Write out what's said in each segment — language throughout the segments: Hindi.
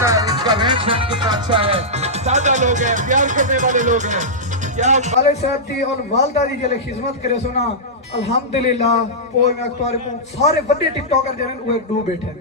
इनका रहन सहन कितना अच्छा है। सादा लोग हैं, प्यार करने वाले लोग हैं। क्या वाले साहब दी और वालदा दी जले खिदमत करे सुना अल्हम्दुलिल्लाह। और मैं तुम्हारे को सारे बड़े टिकटॉकर जने वो डूब बैठे।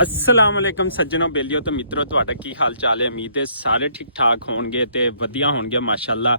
अस्सलाम वालेकुम सज्जनों बेलियो तो मित्रों ਤੁਹਾਡਾ ਕੀ ਹਾਲ ਚਾਲ ਹੈ। ਉਮੀਦ ਹੈ ਸਾਰੇ ਠੀਕ ਠਾਕ ਹੋਣਗੇ ਤੇ ਵਧੀਆ ਹੋਣਗੇ ਮਾਸ਼ਾਅੱਲਾ।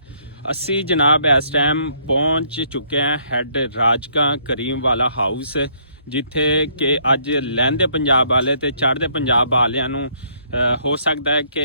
ਅਸੀਂ ਜਨਾਬ ਇਸ ਟਾਈਮ ਪਹੁੰਚ ਚੁੱਕੇ ਹਾਂ ਹੈਡ ਰਾਜਕਾ ਕਰੀਮ ਵਾਲਾ ਹਾਊਸ, ਜਿੱਥੇ ਕਿ ਅੱਜ ਲਹਿੰਦੇ ਪੰਜਾਬ ਵਾਲੇ ਤੇ ਚੜ੍ਹਦੇ ਪੰਜਾਬ ਵਾਲਿਆਂ ਨੂੰ ਹੋ ਸਕਦਾ ਹੈ ਕਿ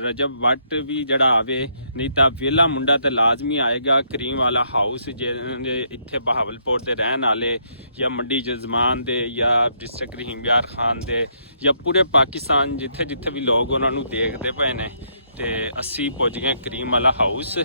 ਰਜਬ ਵੱਟ ਵੀ ਜਿਹੜਾ ਆਵੇ, ਨਹੀਂ ਤਾਂ ਵਿਹਲਾ ਮੁੰਡਾ ਤੇ ਲਾਜ਼ਮੀ ਆਏਗਾ। ਕਰੀਮ ਵਾਲਾ ਹਾਊਸ ਜਿਹੜੇ ਇੱਥੇ ਬਹਾਵਲਪੁਰ ਦੇ ਰਹਿਣ ਵਾਲੇ ਜਾਂ ਮੰਡੀ ਜਜ਼ਮਾਨ ਦੇ ਜਾਂ ਡਿਸਟ੍ਰਿਕਟ ਰਹੀਮ ਯਾਰ ਖਾਨ ਦੇ ਜਾਂ ਪੂਰੇ ਪਾਕਿਸਤਾਨ ਜਿੱਥੇ ਜਿੱਥੇ ਵੀ ਲੋਕ ਉਹਨਾਂ ਨੂੰ ਦੇਖਦੇ ਪਏ ਨੇ, ਤੇ ਅਸੀਂ ਪਹੁੰਚ ਗਏ ਕਰੀਮ ਵਾਲਾ ਹਾਊਸ।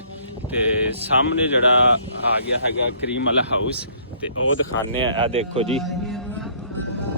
ਤੇ ਸਾਹਮਣੇ ਜਿਹੜਾ ਆ ਗਿਆ ਹੈਗਾ ਕਰੀਮ ਵਾਲਾ ਹਾਊਸ, ਤੇ ਉਹ ਦਿਖਾਣੇ ਆ। ਇਹ ਦੇਖੋ ਜੀ,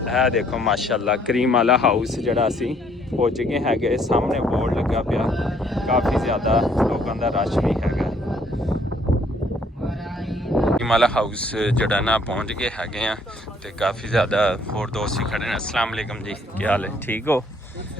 ਇਹ ਦੇਖੋ ਮਾਸ਼ਾਅੱਲਾ ਕਰੀਮ ਵਾਲਾ ਹਾਊਸ ਜਿਹੜਾ ਅਸੀਂ ਪਹੁੰਚ ਗਏ ਹੈਗੇ। ਸਾਹਮਣੇ ਬੋਰਡ ਲੱਗਾ ਪਿਆ, ਕਾਫੀ ਜ਼ਿਆਦਾ ਲੋਕਾਂ ਦਾ ਰਸ਼ ਵੀ ਹੈਗਾ। ਕਰੀਮ ਵਾਲਾ ਹਾਊਸ ਜਿਹੜਾ ਨਾ ਪਹੁੰਚ ਗਏ ਹੈਗੇ ਆ, ਤੇ ਕਾਫੀ ਜ਼ਿਆਦਾ ਹੋਰ ਦੋਸਤ ਵੀ ਖੜੇ ਨੇ। अस्सलाम वालेकुम जी, ਕੀ ਹਾਲ ਹੈ, ਠੀਕ ਹੋ?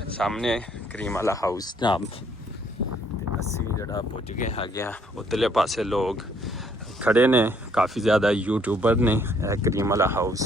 ਸਾਹਮਣੇ ਕਰੀਮ ਵਾਲਾ ਹਾਊਸ ਨਾਮ, ਤੇ ਅਸੀਂ ਜਿਹੜਾ ਪਹੁੰਚ ਗਏ ਹੈਗੇ ਆ। ਉੱਧਰਲੇ ਪਾਸੇ ਲੋਕ ਖੜੇ ਨੇ, ਕਾਫੀ ਜ਼ਿਆਦਾ यूट्यूबर ने। करीम वाला हाउस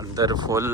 अंदर फुल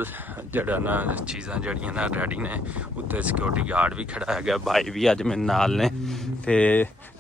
जड़ा ना चीज़ां जड़ियां ना रेडी ने। उत्ते सिक्योरिटी गार्ड भी खड़ा है, भाई भी अज मेरे नाल ने, ते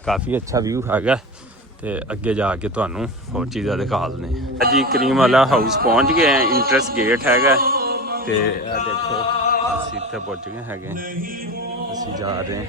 काफ़ी अच्छा व्यू है। ते अगे जाके तुहानू होर चीज़ां दिखा देने जी। करीम वाला हाउस पहुँच गए हैं, इंट्रस गेट है। ते देखो असीं इत्थे पहुँच गए हैं, असीं जा रहे हैं।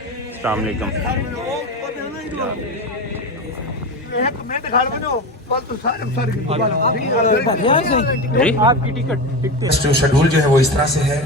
अस्सलाम शेड्यूल जो है वो इस तरह से है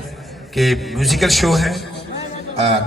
कि म्यूजिकल शो है,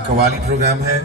कवाली प्रोग्राम है,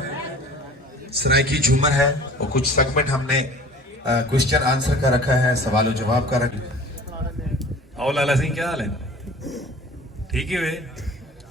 सराइकी झूमर है, और कुछ सेगमेंट हमने क्वेश्चन आंसर का रखा है, सवाल जवाब का रखा। और लाला सिंह क्या हाल है? ठीक है वे,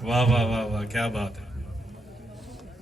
वाह वाह वाह वाह, क्या बात है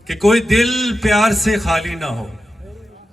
कि कोई दिल प्यार से खाली ना हो।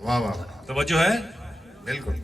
वाह वाह, तवज्जो है, बिल्कुल।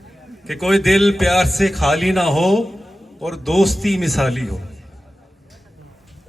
कि कोई दिल प्यार से खाली ना हो और दोस्ती मिसाली हो।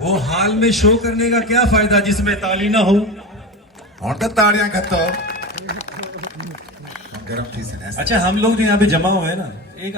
वो हाल में शो करने का क्या फायदा जिसमें ताली ना हो। और तो ताड़ियां खत्तो गरम चीज है। अच्छा, हम लोग जो यहाँ पे जमा हुए हैं ना, एक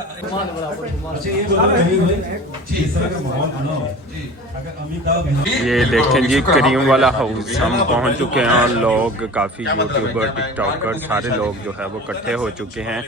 ये देखें जी करीम वाला हाउस हम पहुंच चुके हैं, और लोग काफ़ी यूट्यूबर टिकटॉकर सारे लोग जो है वो इकट्ठे हो चुके हैं,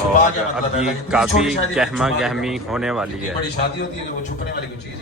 और अभी काफ़ी गहमा गहमी होने वाली है। बड़ी शादी होती है वो छुपने वाली कोई चीज।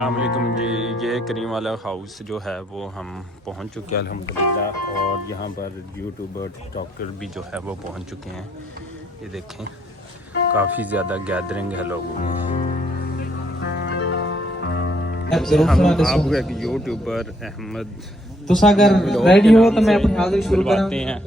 अस्सलामुअलैकुम जी, ये करीम वाला हाउस जो है वो हम पहुंच चुके हैं अल्हम्दुलिल्लाह, और यहाँ पर यूट्यूबर टिकटॉकर भी जो है वो पहुंच चुके हैं। ये देखें काफ़ी ज़्यादा गैदरिंग है लोगों में। हम आपको एक यूट्यूबर अहमद तो अगर रेडी हो तो मैं अपनी हाजिरी शुरू करवाते हैं।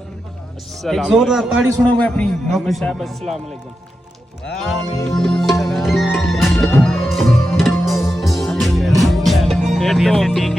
एक जोरदार ताड़ी सुनो मैं अपनी नौकरी साहब। अस्सलाम वालेकुम।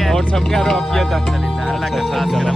और सब क्या रौफियत है?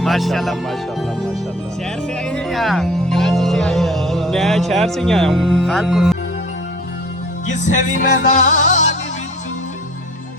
माशाल्लाह माशाल्लाह माशाल्लाह। शहर से आए हैं या कराची से आए हैं? मैं शहर से ही आया हूँ। किसे भी मैदान विच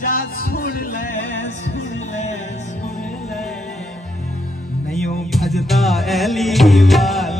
जा सुन ले नहीं हो भजदा एली वाला।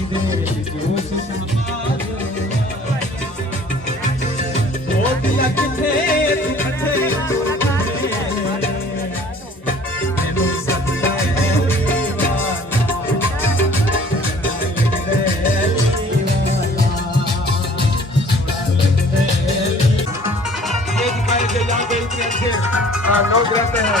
लोग रहते हैं,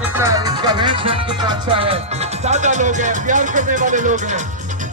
कितना इनका रहन सहन कितना अच्छा है। सादा लोग हैं, प्यार करने वाले लोग हैं।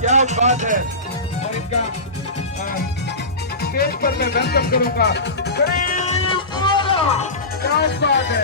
क्या बात है। और इनका स्टेज पर मैं वेलकम करूंगा। क्या बात है,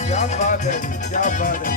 क्या बात है, क्या बात है।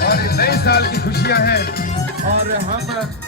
और नए साल की खुशियां हैं। और हम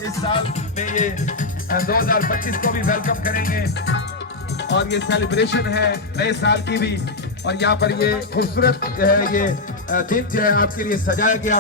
इस साल में ये 2025 को भी वेलकम करेंगे और ये सेलिब्रेशन है नए साल की भी। और यहाँ पर ये खूबसूरत जो है ये दिन जो है आपके लिए सजाया गया।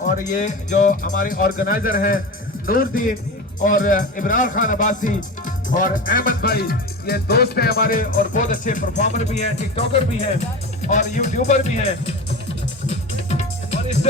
और ये जो हमारे ऑर्गेनाइजर हैं नूरदीन और इब्रार खान अब्बासी और अहमद भाई, ये दोस्त हैं हमारे और बहुत अच्छे परफॉर्मर भी हैं, टिकटॉकर भी हैं और यूट्यूबर भी हैं। और इस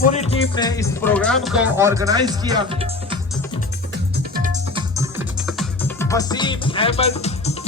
पूरी टीम ने इस प्रोग्राम को ऑर्गेनाइज किया। वसीम, अहमद,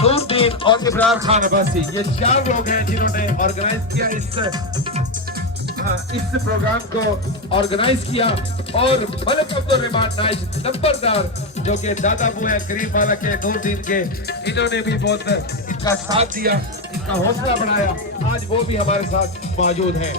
नूरदीन और इब्रार खान अब्बासी, ये 4 लोग हैं जिन्होंने ऑर्गेनाइज किया इस प्रोग्राम को ऑर्गेनाइज किया। और मलिक अब्दुल रहमान नाइज नंबरदार जो कि दादाबू है करीम वाला के नूरदीन के, इन्होंने भी बहुत इनका साथ दिया, इनका हौसला बढ़ाया। आज वो भी हमारे साथ मौजूद हैं।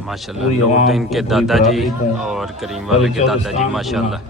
माशाल्लाह नूरदीन के दादाजी और करीम वाले के दादाजी माशाल्लाह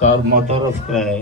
तार मोतरफ कराए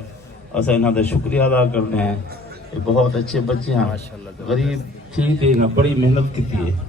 असा इन्हों का शुक्रिया अदा करते हैं। ये बहुत अच्छे बच्चे हैं, गरीब ठीक है ना, बड़ी मेहनत की है।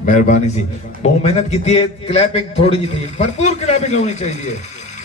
मेहरबानी सी, बहुत मेहनत की है। क्लैपिंग थोड़ी जी थी, भरपूर क्लैपिंग होनी चाहिए।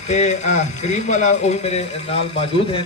ते करीम वाला वो भी मेरे नाल मौजूद हैं।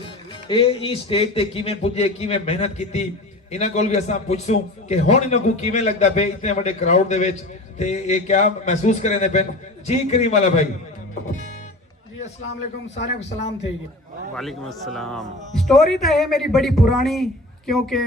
ये स्टेज ते किवें पुजे, किवें मेहनत की, इन्हां कोल भी असां पुछसूं कि हुण इन्हां को किवें लगदा पे इतने बड़े क्राउड दे विच, ते ये क्या महसूस करे ने पेन जी। करीम वाला भाई जी अस्सलाम वालेकुम, सारे को सलाम थे जी। वालेकुम अस्सलाम। स्टोरी तो है मेरी बड़ी पुरानी, क्योंकि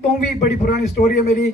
वो भी बड़ी पुरानी स्टोरी है मेरी।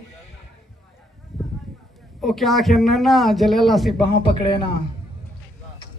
वो क्या कहना ना, जलेला से बाह पकड़े ना,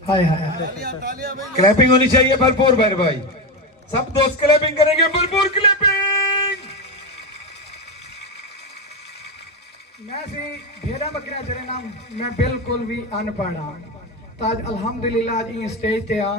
हाय हाय। क्लैपिंग होनी चाहिए भरपूर मेरे भाई, सब दोस्त क्लैपिंग करेंगे, भरपूर क्लैपिंग। मैं सी भेड़ा बकरा तेरे नाम, मैं बिल्कुल भी अनपढ़ हाँ। ताज अल्हम्दुलिल्लाह आज ये स्टेज ते आ।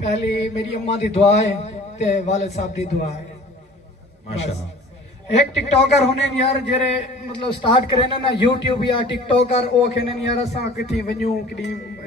पहली मेरी अम्मा दी दुआ है ते वालिद साहब दी दुआ है माशाल्लाह। एक टिकटॉकर होने यार जेरे मतलब स्टार्ट करे ना यूट्यूब या टिकटॉकर ओ कहने यार असा किथे वणू कि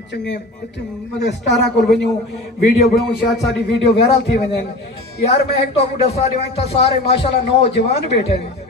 चंगे मतलब स्टारा को वणू वीडियो बनाऊं, शायद साडी वीडियो वायरल थी वणन। यार मैं एक तो आपको दसा दिवां, इतना सारे माशाल्लाह नौजवान बैठे हैं।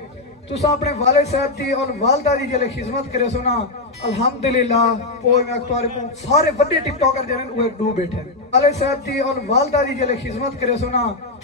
तुसा अपने वाले साहब दी और वालदा दी जेले खिदमत करे सुना अल्हम्दुलिल्लाह। और मैं तुआरे को सारे बड़े टिकटॉकर जने वो डू बैठे वाले साहब दी और वालदा दी जेले खिदमत करे सुना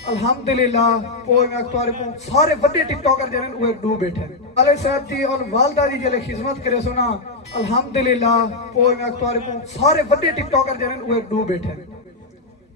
अल्हम्दुलिल्लाह। और मैं तुआरे को सारे बड़े टिकटॉकर जने वो डू बैठे वाले साहब दी और वालदा दी जेले खिदमत करे सुना अल्हम्दुलिल्लाह। और मैं तुआरे को सारे बड़े टिकटॉकर जने वो डू बैठे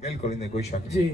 बिल्कुल इन्हें कोई शक जी।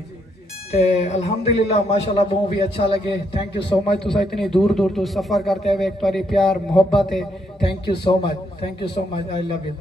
ते अल्हम्दुलिल्लाह माशाल्लाह बहुत भी अच्छा लगे। Thank you so much. तुसा इतनी दूर दूर तो सफर करते हुए एक तुम्हारी प्यार मोहब्बत है। Thank you so much, thank you so much. I love you,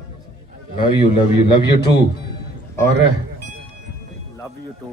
love you, love you, love you too. और लव यू टू।